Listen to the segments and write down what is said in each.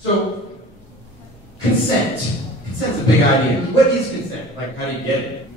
So, consent. Consent's a big idea. What is consent? Like, how do you get it?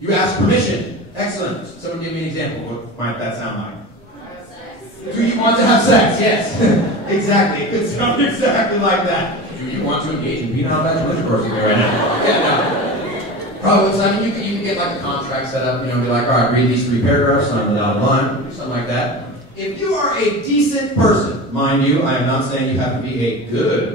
You ask permission. Excellent. Someone give me an example. What might that sound like? Do you want to have sex? Yes. Exactly. It could sound exactly like that. Do you want to engage in penile intercourse with me right now? Yeah, no. Probably. So, I mean, you can get like a contract set up, be like, all right, read these 3 paragraphs, sign the dotted line, something like that. If you are a decent person, mind you, I am not saying you have to be a good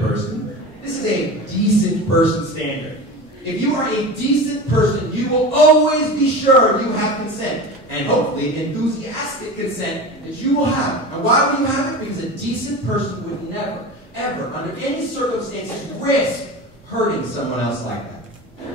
person. This is a decent person standard. If you are a decent person, you will always be sure you have consent. And hopefully enthusiastic consent that you will have. And why would you have it? Because a decent person would never, ever, under any circumstances, risk hurting someone else like that.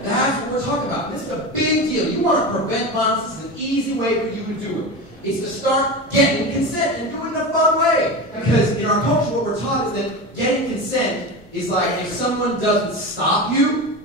That's what we're talking about. This is a big deal. You want to prevent violence. This is an easy way for you to do it. It's to start getting consent and do it in a fun way. Because in our culture, what we're taught is that getting consent is like if someone doesn't stop you,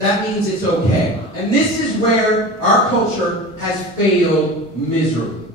that means it's okay. And this is where our culture has failed miserably.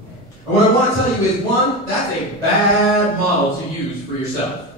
And what I want to tell you is, one, that's a bad model to use for yourself.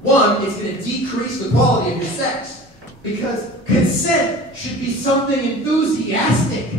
One, it's going to decrease the quality of your sex. Because consent should be something enthusiastic.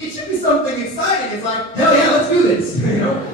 It should be something exciting. It's like, hell yeah, let's do this.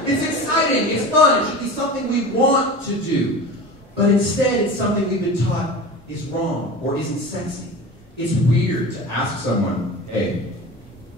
It's exciting, it's fun, it should be something we want to do. But instead, it's something we've been taught is wrong or isn't sexy. It's weird to ask someone, hey,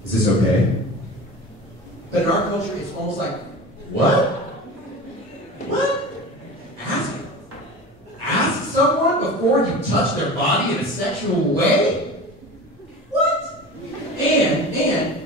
is this okay? But in our culture, it's almost like, what? What? Ask someone before you touch their body in a sexual way? What? And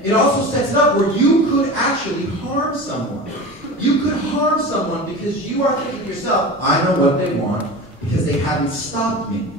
it also sets it up where you could actually harm someone. You could harm someone because you are thinking to yourself, I know what they want because they haven't stopped me.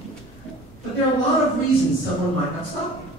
But there are a lot of reasons someone might not stop you.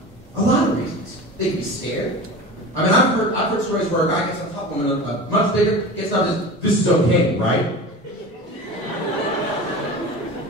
A lot of reasons. They could be scared. I mean, I've heard stories where a guy gets on top of a woman, much bigger, gets up and says, this is okay, right?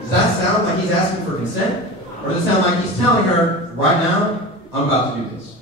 Does that sound like he's asking for consent? Or does it sound like he's telling her, right now, I'm about to do this?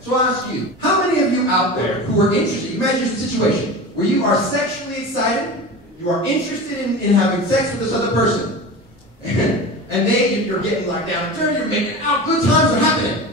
So I ask you, how many of you out there who are interested, imagine a situation where you are sexually excited, you are interested in having sex with this other person, and you're getting like down and dirty, you're making out, good times are happening.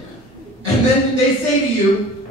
And then they say to you,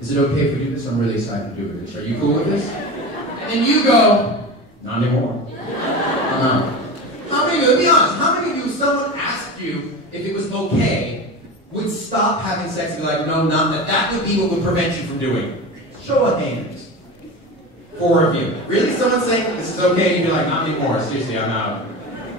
is it okay if we do this? I'm really excited to do this. Are you cool with this? And then you go, not anymore. I'm out. How many of you, be honest, how many of you, if someone asked you if it was okay, would stop having sex and be like, no, not that. That would be what would prevent you from doing it. Show of hands. 4 of you. Really? Someone saying this is okay and you'd be like, not anymore. Seriously, I'm out.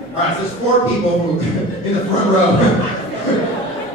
Alright, so there's 4 people who in the front row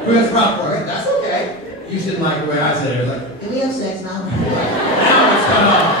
who has problem for it. That's okay. You shouldn't like the way I said it. It was like, can we have sex now? Now it's cut off.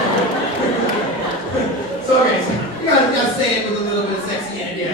So okay, so you gotta say it with a little bit of sexy idea.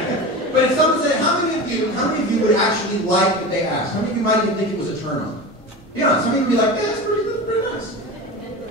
But if someone said, how many of you would actually like what they asked? How many of you might even think it was a turn on? Be honest, some of you would be like, yeah, that's pretty nice.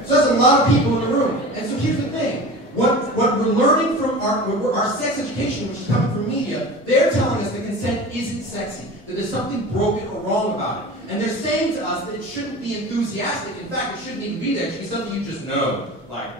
So that's a lot of people in the room. And so here's the thing. What we're learning from our sex education, which is coming from media, they're telling us that consent isn't sexy, that there's something broken or wrong about it. And they're saying to us that it shouldn't be enthusiastic. In fact, it shouldn't even be there. It should be something you just know. Like,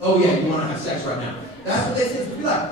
oh yeah, you want to have sex right now. That's what they say it should be like.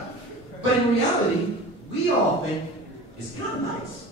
But in reality, we all think it's kind of nice.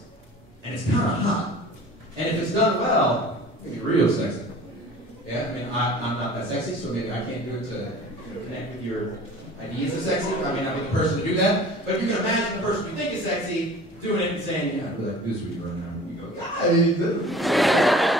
And it's kind of hot. And if it's done well, it can be real sexy. Yeah, I mean, I'm not that sexy, so maybe I can't do it to connect with your ideas of sexy. I mean, I'm the person to do that. But you can imagine the person you think is sexy doing it and saying, yeah, I'd really like to do this with you right now. And you go, yeah.